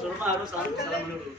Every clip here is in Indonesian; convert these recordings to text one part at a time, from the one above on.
Rasul mah harus salam dulu.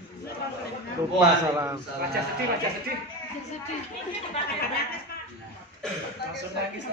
Lupa salam. Wajah sedih. Langsung nangis.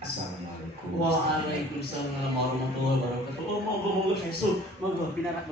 Assalamualaikum. Waalaikumsalam warahmatullahi wabarakatuh. Oh, monggo sesu. Monggo pinarak.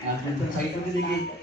Nah, punten sakitu iki.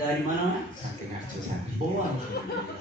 Dari mana? Saking Arjo Sandi. Oh, alhamdulillah.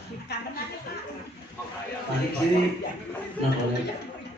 Tadi sini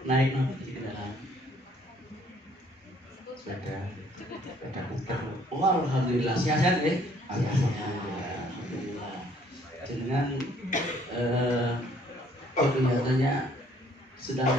naik di kendaraan. Sepeda puter. Oh, alhamdulillah. Sehat ya? Alhamdulillah. Dengan kelihatannya sedang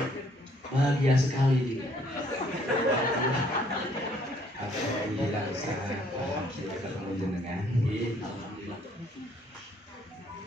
bahagia sekali. Alhamdulillah saya bahagia ketemu jenengan. Alhamdulillah.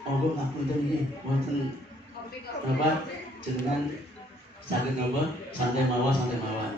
Oh, gue ngapunten ini, wonten apa jenengan saged napa santai mawon.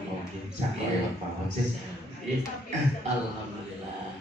Oke, sampai paham sih. Alhamdulillah.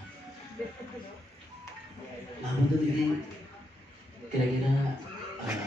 Ngapunten ini kira-kira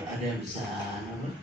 ada yang bisa apa?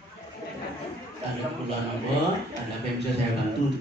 Ada keperluan apa? Ada apa yang bisa saya bantu?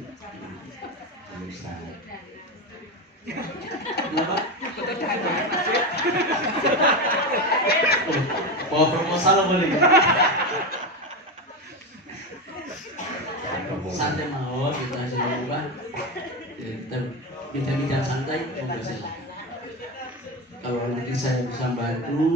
Bisa. Kenapa? Bawa proposal apa nih? Santai mawon kita hasilnya bukan. Kita bincang santai, monggo silakan. Kalau nanti saya bisa bantu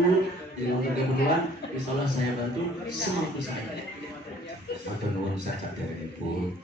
untuk keperluan, insya Allah saya bantu semampu saya. Matur nuwun saja dari Ibu.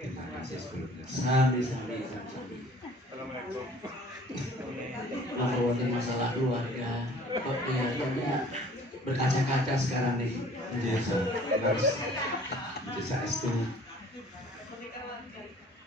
Terima kasih sebelumnya. Sami. Assalamualaikum. Kalau wonten masalah keluarga, kok kelihatannya berkaca-kaca sekarang nih. Iya, harus bisa itu.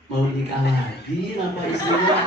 Mau nikah lagi, apa istrinya?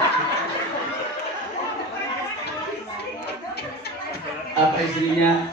Apa istrinya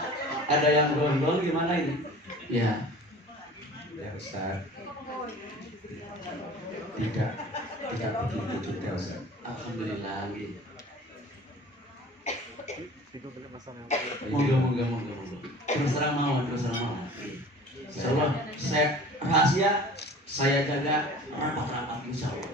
ada yang gondol gimana ini? Ya. Ya Ustaz. Tidak begitu juga Ustaz. Alhamdulillah. Monggo. Moga. Terus terang mawon. Insyaallah saya rahasia saya jaga rapat-rapat insyaallah.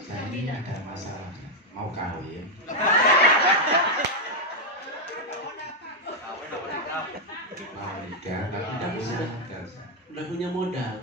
Saya ini ada masalah mau kawin. Mau nikah, tapi sudah ada. Udah punya modal.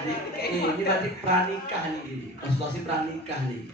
Ini berarti pranikah nih, konsultasi pranikah nih.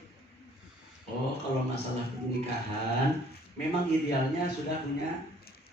Oh, kalau masalah pernikahan, memang idealnya sudah punya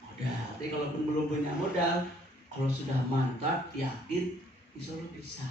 modal. Tapi kalaupun belum punya modal, kalau sudah mantap, yakin, insya Allah bisa.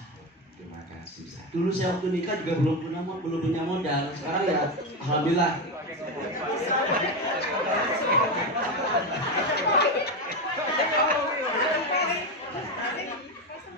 Terima kasih Ustaz. Dulu saya waktu nikah juga belum punya modal. Sekarang ya, alhamdulillah.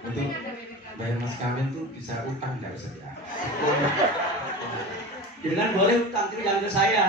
Untuk bayar mas kawin tuh bisa utang nggak Ustaz ya? Jangan boleh utang, tapi jangan ke saya.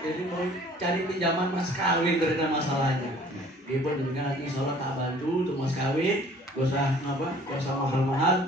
Jadi mau cari pinjaman mas kawin karena masalahnya. Ibu dengan nanti insya Allah tak bantu untuk mas kawin. Gak usah mahal-mahal.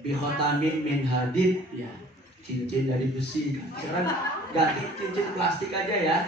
Bikhotamin min hadid, ya cincin dari besi. Sekarang ganti cincin plastik aja ya.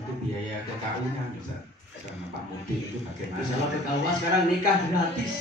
Untuk biaya KKU-nya Ustaz sama Pak Mudin itu bagaimana? Insya Allah KUA sekarang nikah gratis.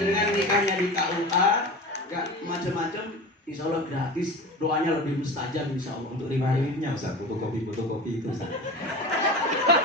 Dengan nikahnya di KUA, gak macam-macam. Insya Allah gratis. Doanya lebih mustajab insya Allah. Untuk riwayatnya Ustaz, fotokopi itu Ustaz.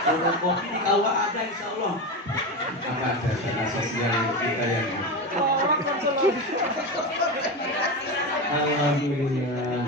Fotokopi di KUA ada insya Allah. Apa ada dana sosial kita yang Alhamdulillah.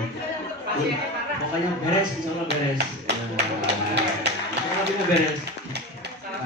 Pokoknya beres, insya Allah beres. Insya Allah kita beres.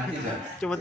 nanti Ustaz? Coba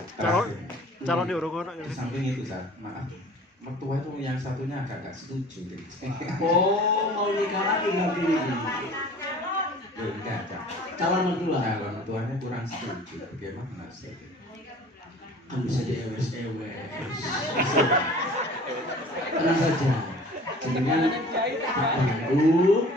calon di urung Di samping itu Ustaz, maaf. Mertua itu yang satunya agak setuju. Oh, mau nikah lagi berarti ini. Belum ada. Calon mertua. Calon mertuanya kurang setuju. Bagaimana sih? Kan bisa diewes. Tenang saja. Dengan bantu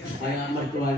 supaya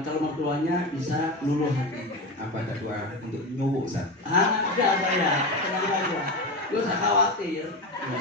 calon mertuanya bisa luluh hati. Apa ada doa untuk nyuwuk Ustaz? Ada saya, tenang aja. Gak usah khawatir. Gak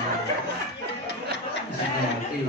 usah khawatir.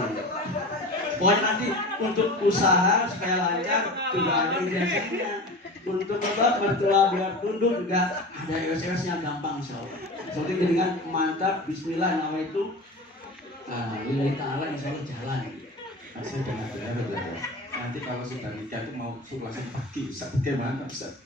Pokoknya nanti untuk usaha supaya lancar juga ada ijazahnya. Untuk mertua biar tunduk juga ada SMS-nya gampang insyaallah. Soalnya dengan mantap Bismillah nama itu lillahi ta'ala insyaallah jalan. Saya dengar ya. Nanti kalau sudah nikah itu mau suruh langsung pergi, Ustaz. Bagaimana, Ustaz?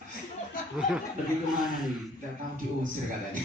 Pergi kemana nih? Tidak mau diusir katanya.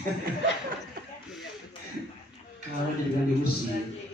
Kalau dengan diusir,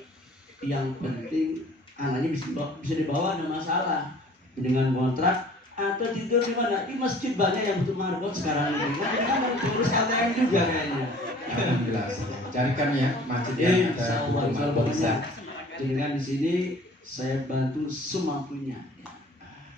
yang penting anaknya bisa dibawa, ada masalah dengan kontrak atau tidur di mana? Di masjid banyak yang butuh marbot sekarang ini. Kan urus KTM juga kayaknya. Alhamdulillah. Carikan ya masjid yang ada buku marbot, Ustaz. Dengan di sini saya bantu semampunya.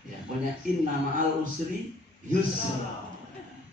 Ya, pokoknya inna ma'al usri yusra.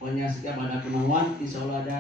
Pokoknya setiap ada kemauan, insya Allah ada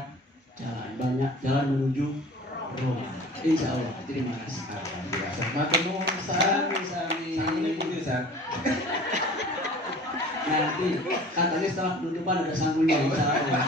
jalan, banyak jalan menuju Roma. Insya Allah. Terima kasih. Alhamdulillah. Matur nuwun, Ustaz. Sami. Assalamualaikum, Ustaz. Nanti katanya setelah penutupan ada sanggulnya insya Allah.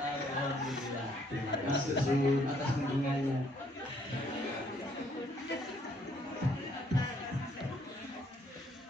Alhamdulillah. Terima Matur kasih. suwun atas kunjungannya.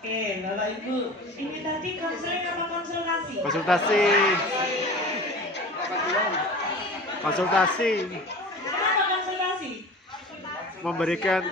Oke, Bapak Ibu, ini tadi konseling apa konsultasi? Konsultasi. Konsultasi. Kenapa konsultasi? Memberikan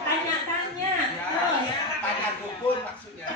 Tanya-tanya. Terus, Tanya dukun maksudnya.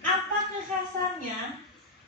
apa kekhasannya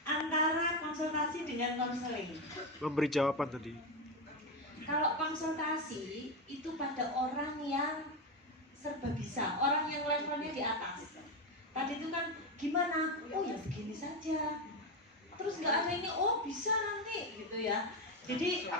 antara konsultasi dengan konseling? memberi jawaban tadi. Kalau konsultasi itu pada orang yang serba bisa, orang yang levelnya di atas. Tadi itu kan gimana? Oh ya begini saja. Terus nggak ada ini, oh bisa nanti gitu ya. Jadi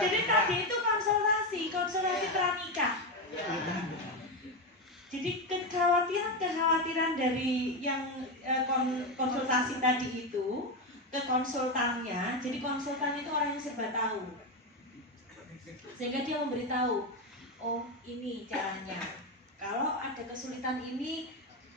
jadi tadi itu konsultasi pranikah. Jadi kekhawatiran dari yang konsultasi tadi itu ke konsultannya. Jadi konsultan itu orang yang serba tahu, sehingga dia memberitahu, oh ini caranya. Kalau ada kesulitan ini,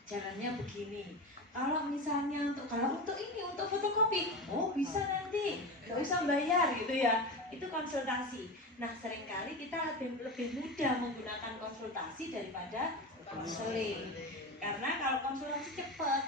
jalannya begini. Kalau misalnya kalau untuk ini untuk fotokopi, oh bisa nanti, nggak usah bayar gitu ya. Itu konsultasi. Nah seringkali kita lebih mudah menggunakan konsultasi daripada konseling. Karena kalau konsultasi cepat,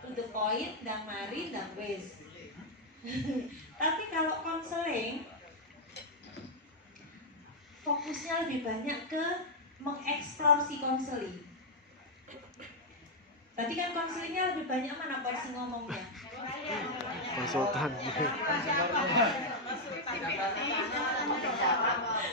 to the point, dan mari, dan wes. Tapi kalau konseling, fokusnya lebih banyak ke mengeksplor si konseling. Tadi kan konselingnya lebih banyak mana porsi ngomongnya? Konsultan.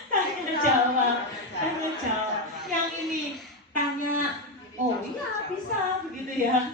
Tanya jawab. Yang ini tanya, oh iya bisa begitu ya.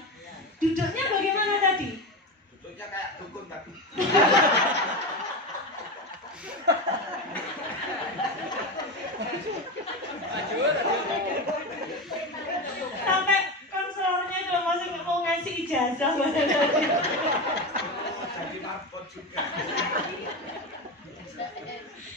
Duduknya bagaimana tadi? Duduknya kayak dukun tapi. Sampai konselornya itu masih mau ngasih ijazah pada tadi. Jadi marbot juga.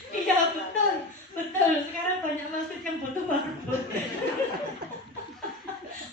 Iya betul, betul. Sekarang banyak masjid yang butuh marbot.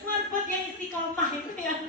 Marbot yang istiqomah itu yang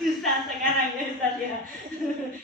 susah sekarang ya Ustaz ya.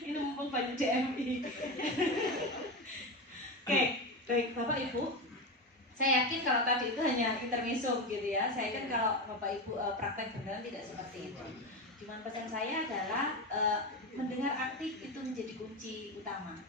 Ini mumpung banyak DMI. Oke, baik Bapak Ibu. Saya yakin kalau tadi itu hanya intermezzo gitu ya. Saya yakin kalau Bapak Ibu praktek beneran tidak seperti itu. Cuman pesan saya adalah mendengar aktif itu menjadi kunci utama.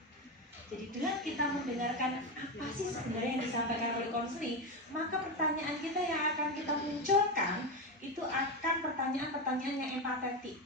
Jadi dengan kita mendengarkan apa sih sebenarnya yang disampaikan oleh konseling, maka pertanyaan kita yang akan kita munculkan itu akan pertanyaan-pertanyaan yang empatetik.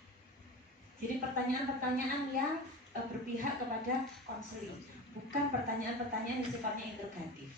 Jadi pertanyaan-pertanyaan yang berpihak kepada konseling, bukan pertanyaan-pertanyaan yang sifatnya interrogatif.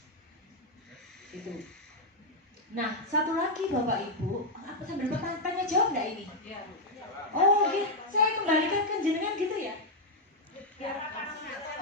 Itu. Nah, satu lagi Bapak Ibu, apa sambil bertanya jawab nggak ini? Oh, gitu. Saya kembalikan ke jenengan gitu ya. Biar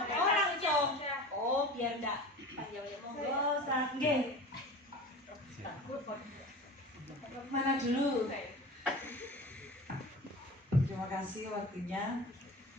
oh langsung. Oh, biar enggak panjang-panjang monggo, Ustaz. Nggih. Mana dulu? Terima kasih waktunya.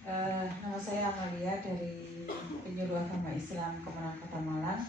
Nama saya Amalia dari Penyuluh Agama Islam Kemenang Kota Malang.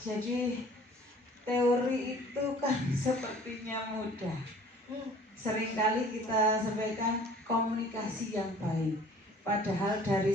Jadi teori itu kan sepertinya mudah. Seringkali kita sampaikan komunikasi yang baik. Padahal dari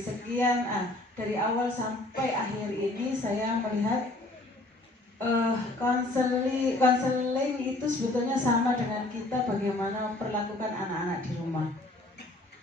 dari awal sampai akhir ini saya melihat konseling itu sebetulnya sama dengan kita bagaimana memperlakukan anak-anak di rumah.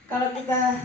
Kalau kita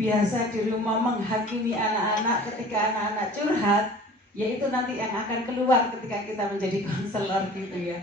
biasa di rumah menghakimi anak-anak ketika anak-anak curhat, ya itu nanti yang akan keluar ketika kita menjadi konselor gitu ya.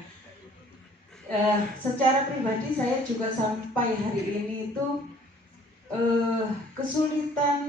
Secara pribadi saya juga sampai hari ini itu kesulitan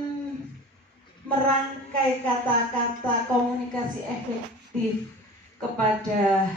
merangkai kata-kata komunikasi efektif kepada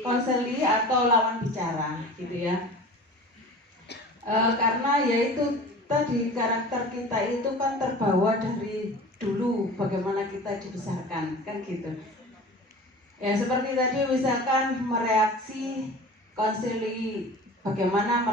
konseli atau lawan bicara gitu ya. Karena yaitu tadi karakter kita itu kan terbawa dari dulu bagaimana kita dibesarkan kan gitu. Ya seperti tadi misalkan mereaksi konseli, bagaimana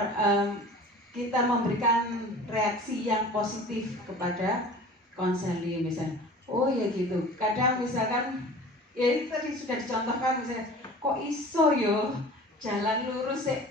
kita memberikan reaksi yang positif kepada konseli misalnya. Oh ya gitu. Kadang misalkan ya itu tadi sudah dicontohkan misalnya, kok iso yo jalan lurus sih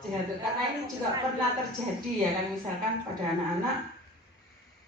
jatuh. Karena ini juga pernah terjadi ya kan, misalkan pada anak-anak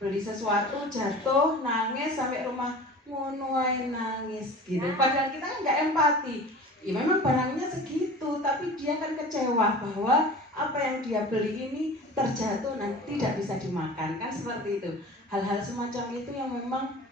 beli sesuatu jatuh nangis sampai rumah ngono ae nangis gitu. Padahal kita kan nggak empati. Ya memang barangnya segitu, tapi dia kan kecewa bahwa apa yang dia beli ini terjatuh dan tidak bisa dimakan kan, seperti itu. Hal-hal semacam itu yang memang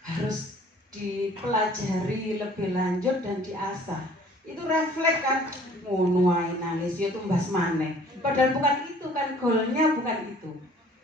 harus dipelajari lebih lanjut dan diasah. Itu refleks kan, ngono ae nangis ya tumbas maneh. Padahal bukan itu kan, goalnya bukan itu.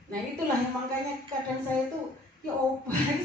Nah itulah yang makanya kadang saya itu ya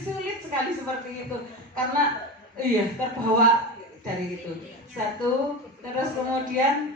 sulit sekali seperti itu, karena terbawa dari itu. Satu, terus kemudian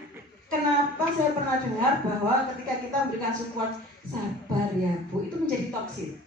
kenapa saya pernah dengar bahwa ketika kita memberikan support, sabar ya Bu, itu menjadi toksik.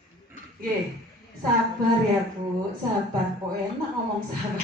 Sabar ya Bu, sabar, kok enak ngomong sabar.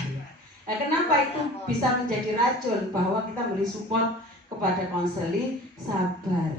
Nah, kenapa itu bisa menjadi racun bahwa kita beri support kepada konseli sabar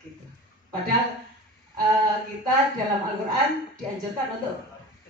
gitu. Padahal kita dalam Al-Quran dianjurkan untuk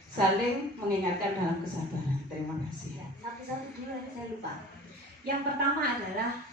saling mengingatkan dalam kesabaran. Terima kasih. Satu-satu dulu nanti saya lupa. Yang pertama adalah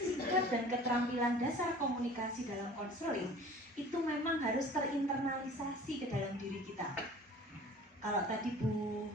sikap dan keterampilan dasar komunikasi dalam konseling itu memang harus terinternisasi ke dalam diri kita. Kalau tadi Bu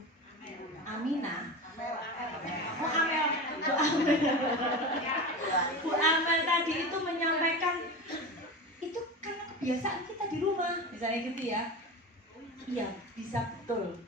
Amina, Bu Amel tadi itu menyampaikan itu karena kebiasaan kita di rumah, misalnya gitu ya. Iya, bisa betul.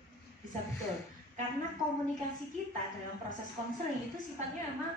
Karena komunikasi kita dalam proses konseling itu sifatnya memang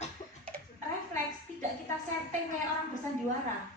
refleks, tidak kita setting kayak orang bersandiwara.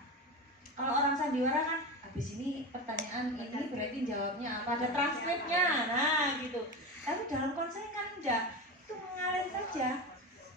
Kalau orang sandiwara kan habis ini pertanyaan ini berarti jawabnya apa, ada transkripnya, nah gitu. Tapi dalam konseling kan enggak, itu mengalir saja.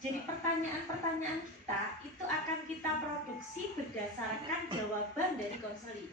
Jadi pertanyaan-pertanyaan kita itu akan kita produksi berdasarkan jawaban dari konseling.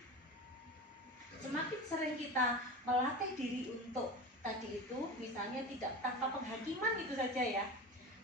Semakin sering kita melatih diri untuk tadi itu, misalnya tidak tanpa penghakiman itu saja ya.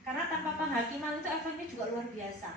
Karena tanpa penghakiman itu efeknya juga luar biasa.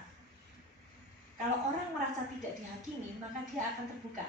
Kalau orang merasa tidak dihakimi, maka dia akan terbuka.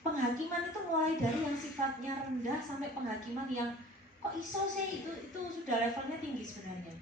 Penghakiman itu mulai dari yang sifatnya rendah sampai penghakiman yang kok iso sih, itu sudah levelnya tinggi sebenarnya.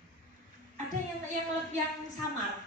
Ada yang samar.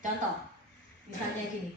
Contoh, misalnya gini.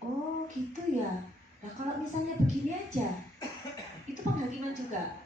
Oh gitu ya. Nah kalau misalnya begini aja, itu penghakiman juga.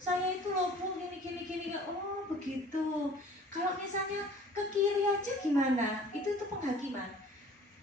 Saya itu loh Bu gini. Oh begitu. Kalau misalnya ke kiri aja gimana? Itu penghakiman.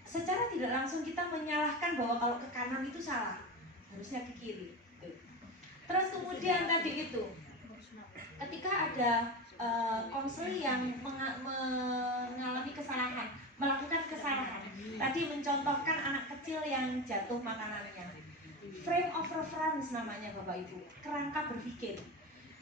Secara tidak langsung kita menyalahkan bahwa kalau ke kanan itu salah, harusnya ke kiri. Terus kemudian tadi itu, ketika ada konseli yang mengalami kesalahan, melakukan kesalahan, tadi mencontohkan anak kecil yang jatuh makanannya. Frame of reference namanya Bapak Ibu, kerangka berpikir.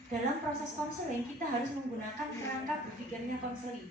Dalam proses konseling kita harus menggunakan kerangka berpikirnya konseli.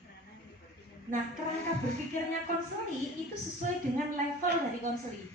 Nah, kerangka berpikirnya konseli itu sesuai dengan level dari konseli.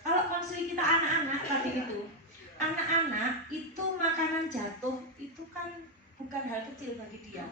Kalau konseli kita anak-anak tadi itu, anak-anak itu makanan jatuh itu kan bukan hal kecil bagi dia.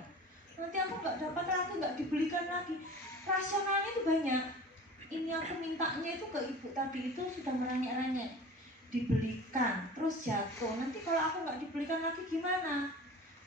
Nanti aku nggak dapat lagi, nggak dibelikan lagi. Rasionalnya itu banyak. Ini aku mintanya itu ke ibu tadi itu sudah merengek-rengek. Dibelikan, terus jatuh. Nanti kalau aku nggak dibelikan lagi gimana?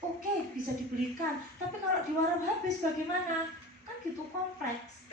oke, bisa dibelikan. Tapi kalau di warung habis bagaimana? Kan gitu, kompleks.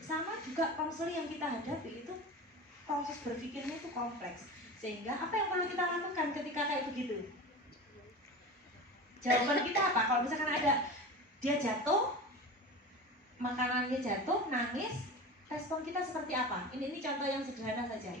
Sama juga konseling yang kita hadapi itu proses berpikirnya itu kompleks. Sehingga apa yang perlu kita lakukan ketika kayak begitu? Jawaban kita apa? Kalau misalkan ada dia jatuh, makanannya jatuh, nangis, respon kita seperti apa? Ini contoh yang sederhana saja.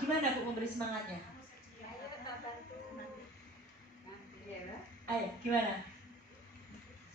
Gimana Bu memberi semangatnya? Ayo, gimana?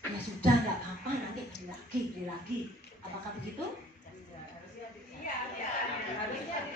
Ya sudah, nggak apa-apa, nanti beli lagi. Apakah begitu?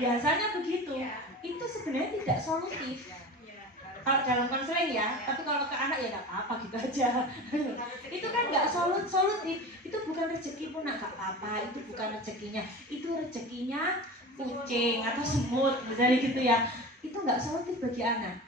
Biasanya begitu. Itu sebenarnya tidak solutif. Kalau dalam konseling ya, tapi kalau ke anak ya nggak apa-apa gitu aja. Itu kan nggak solutif. Itu bukan rezeki pun nggak apa-apa. Itu bukan rezekinya. Itu rezekinya kucing atau semut misalnya gitu ya. Itu nggak solutif bagi anak.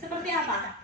Seperti apa?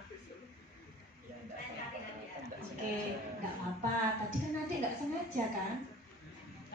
Oke, nggak apa-apa. Tadi kan adik nggak sengaja kan?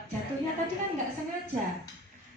Jatuhnya tadi kan nggak sengaja.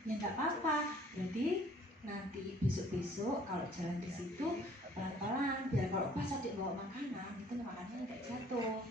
Ya nggak apa-apa. Jadi nanti besok-besok kalau jalan di situ pelan-pelan, biar kalau pas adik bawa makanan itu makanannya nggak jatuh.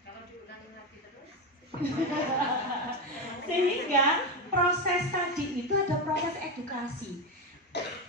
Kalau diulangi lagi terus. Sehingga proses tadi itu ada proses edukasi.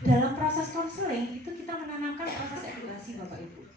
Dalam proses konseling itu kita menanamkan proses edukasi Bapak Ibu.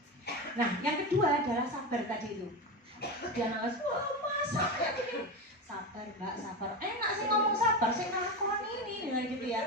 Nah, yang kedua adalah sabar tadi itu. Dia nangis, wah masa kayak gini. Sabar Mbak, sabar. Enak sih ngomong sabar, saya ngelakuin ini, dengan gitu ya.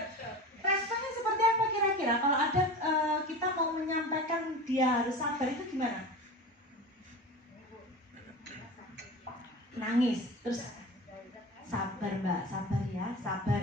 Responnya seperti apa kira-kira? Kalau ada kita mau menyampaikan dia harus sabar itu gimana? Nangis, terus sabar Mbak, sabar ya, sabar.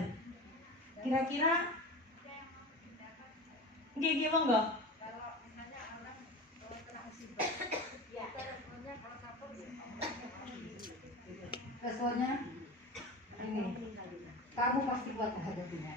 Kira-kira gini monggo. Responnya ini, kamu pasti kuat menghadapinya.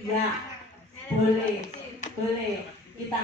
Ya, boleh kita.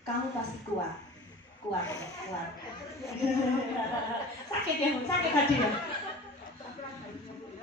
Kamu pasti kuat. Sakit ya, Bu? Sakit tadi ya.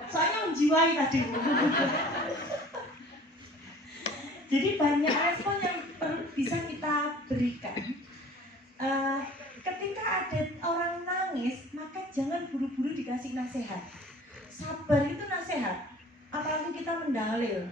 Soalnya menjiwai tadi, Bu. Jadi banyak respon yang bisa kita berikan. Ketika ada orang nangis, maka jangan buru-buru dikasih nasihat. Sabar itu nasihat. Apalagi kita mendalil.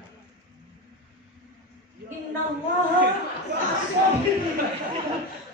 Innallaha as-sabir.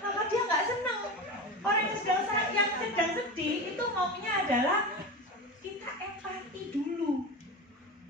Maka dia nggak senang. Orang yang sedang sedih itu maunya adalah kita empati dulu.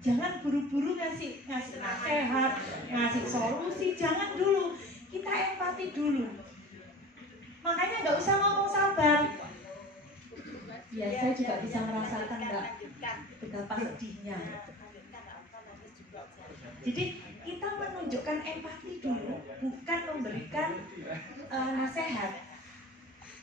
Jangan buru-buru ngasih nasihat, ngasih solusi, jangan dulu. Kita empati dulu. Makanya nggak usah ngomong sabar. Ya, saya juga bisa merasakan Mbak betapa sedihnya. Jadi kita menunjukkan empati dulu, bukan memberikan nasihat.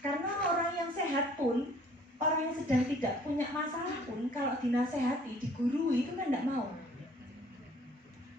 Karena orang yang sehat pun, orang yang sedang tidak punya masalah pun, kalau dinasehati, digurui itu kan tidak mau.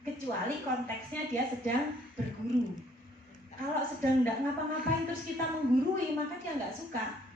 Kecuali konteksnya dia sedang berguru. Kalau sedang tidak ngapa-ngapain terus kita menggurui, maka dia nggak suka,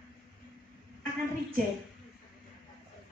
akan reject.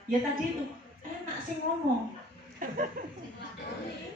Ya tadi itu enak sih ngomong.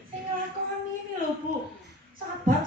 Saya ngelakuin ini loh Bu. Sabar.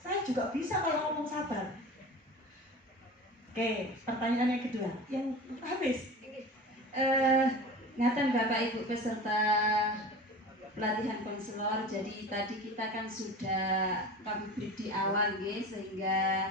Saya juga bisa kalau ngomong sabar. Oke, pertanyaan yang kedua, yang habis. Ngaten Bapak Ibu peserta pelatihan konselor. Jadi tadi kita kan sudah coffee break di awal nggih, sehingga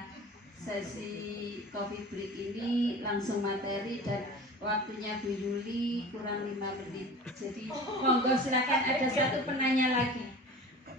sesi coffee break ini langsung materi dan waktunya Bu Yuli kurang 5 menit. Jadi monggo silakan, ada satu penanya lagi.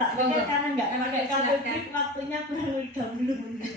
Tak pikir karena nggak pakai coffee break waktunya kurang 30 menit.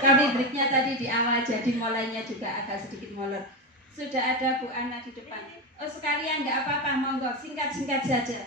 Coffee breaknya tadi di awal, jadi mulainya juga agak sedikit molor. Sudah ada Bu Ana di depan. Oh sekalian nggak apa-apa, monggo singkat-singkat saja.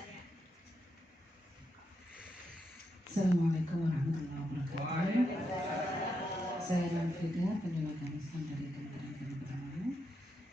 Assalamualaikum warahmatullahi wabarakatuh. Saya Ramfrida, penyelenggara Islam dari Kementerian Agama Pertama.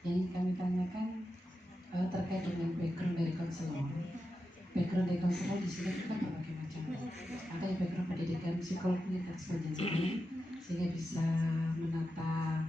Yang kami tanyakan terkait dengan background dari konselor. Background dari konselor di sini kan berbagai macam. Ada yang background pendidikan psikolognya dan sebagainya, sehingga bisa menata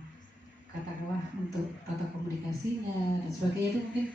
katakanlah untuk tata komunikasinya dan sebagainya itu mungkin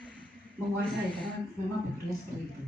menguasai karena memang backgroundnya seperti itu.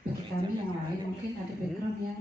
Bagi kami yang lain mungkin ada background yang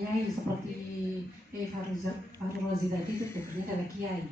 yai seperti Farul Rozi tadi itu backgroundnya adalah kiai.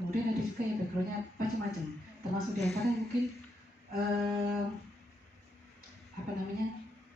Kemudian ada juga yang backgroundnya macam-macam, termasuk diantaranya mungkin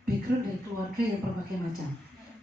background dari keluarga yang berbagai macam.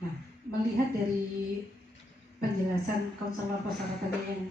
Nah, melihat dari penjelasan konselor persyaratannya yang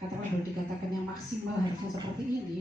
katakan baru dikatakan yang maksimal harusnya seperti ini,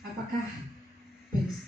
apakah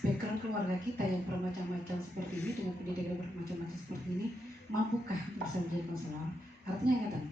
background keluarga kita yang bermacam-macam seperti ini dengan pendidikan bermacam-macam seperti ini mampukah bisa menjadi konselor? Artinya katakan,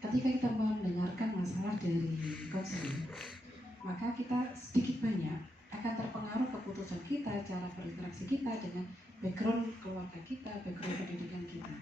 ketika kita mendengarkan masalah dari konselor, maka kita sedikit banyak akan terpengaruh keputusan kita, cara berinteraksi kita dengan background keluarga kita, background pendidikan kita.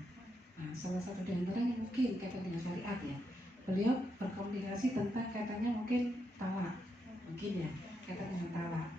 Nah, salah satu di antaranya mungkin kaitan dengan syariat ya. Beliau berkomunikasi tentang katanya mungkin talak, mungkin ya kaitan dengan talak.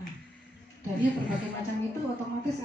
Nah, dari berbagai macam itu otomatis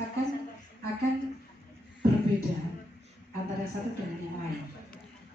akan berbeda antara satu dengan yang lain.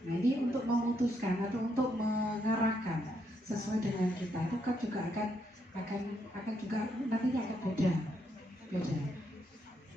Nah, ini untuk memutuskan atau untuk mengarahkan sesuai dengan kita itu kan juga akan juga nantinya akan beda.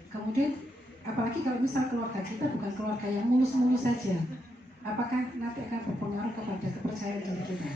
Kemudian apalagi kalau misal keluarga kita bukan keluarga yang mulus-mulus saja, apakah nanti akan berpengaruh kepada kepercayaan diri kita?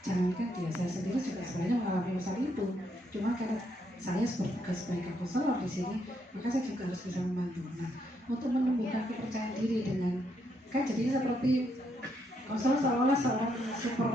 Jangankan dia, saya sendiri juga sebenarnya mengalami masalah itu. Cuma karena saya sebagai konselor di sini, maka saya juga harus bisa membantu. Nah, untuk menumbuhkan kepercayaan diri dengan kan jadi seperti konselor seolah-olah seorang super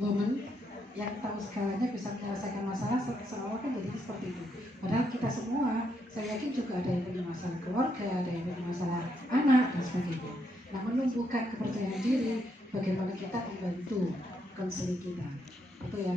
woman yang tahu segalanya bisa menyelesaikan masalah seolah kan jadi seperti itu. Padahal kita semua, saya yakin juga ada yang punya masalah keluarga, ada yang punya masalah anak dan sebagainya. Nah, menumbuhkan kepercayaan diri, bagaimana kita membantu konseling kita, itu yang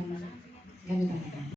ditanyakan.